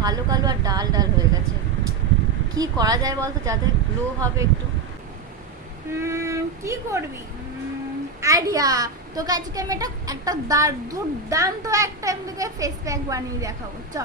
কালো কালো আর ডাল ডাল হয়ে গেছে। কি করা যায় বলতো যাতে গ্লো হবে একটু? কি করবি? আইডিয়া, তোকে আজকে আমি একটা দুর্দান্ত একটা তোকে ফেস প্যাক বানিয়ে দেখাবো। চ।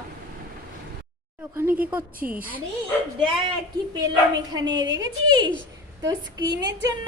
ওখানে কি করছিস? আরে দেখ কি পেলাম এখানে, দেখেছিস? তো স্কিনের জন্য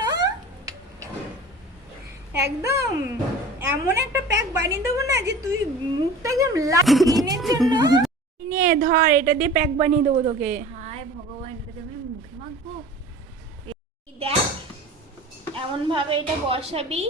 একদম এমন একটা প্যাক বানিয়ে দেবো না যে তুই মুখটা একদম স্কিনের জন্য নিয়ে ধর, এটা দিয়ে প্যাক বানিয়ে দেবো তোকে। হায় ভগবান, এটা আমি মুখে মাখবো? দেখ এমন ভাবে এটা বসাবি,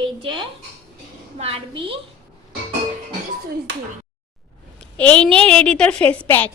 এই যে মারবি, সুইচ দিবি, এই নে রেডি তোর ফেস প্যাক।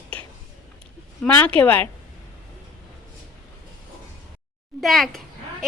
মাখ এবার। দেখ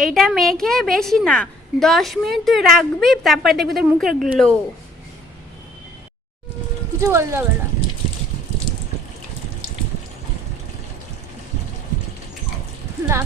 এইটা মেখে বেশি না 10 মিনিট তুই রাখবি, তারপর দেখবি তোর মুখের গ্লো। কিছু বলতে হবে না। না